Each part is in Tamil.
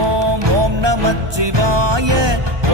ஓம் ஓம் நமச்சிவாய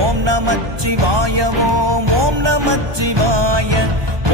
ஓம் நமச்சிவாய ஓம் ஓம் நமச்சிவாய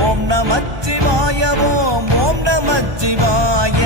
ஓம் நமச்சிவாய ஓம் ஓம் நமச்சிவாய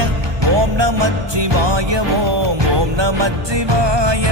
ஓம் நமச்சிவாய ஓம் ஓம் நமச்சிவாய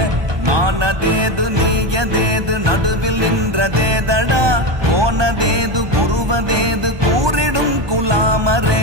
நானதேது நீயதேது நடுவில் நின்றதேதடா போனதேது புருவதேது கூறிடும் குலாமரே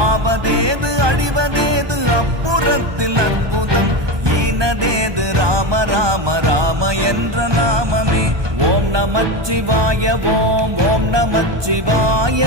ஆவதேது அழிவதேது அப்புறத்தில் அற்புதம் ஈனதேது ராம ராம ராம என்ற நாமமே ஓம் நமச்சிவாய ஓம் ஓம் நமச்சிவாய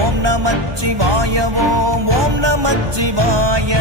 ஓம் நமச்சிவாய ஓம் ஓம் நமச்சிவாய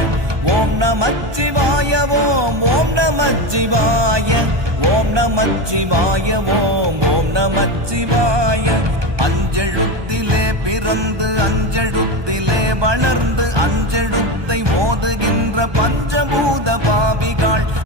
ஓம் நமச்சிவாய ஓம் ஓம் நமச்சிவாய ஓம் நமச்சிவாய ஓம் ஓம் நமச்சிவாய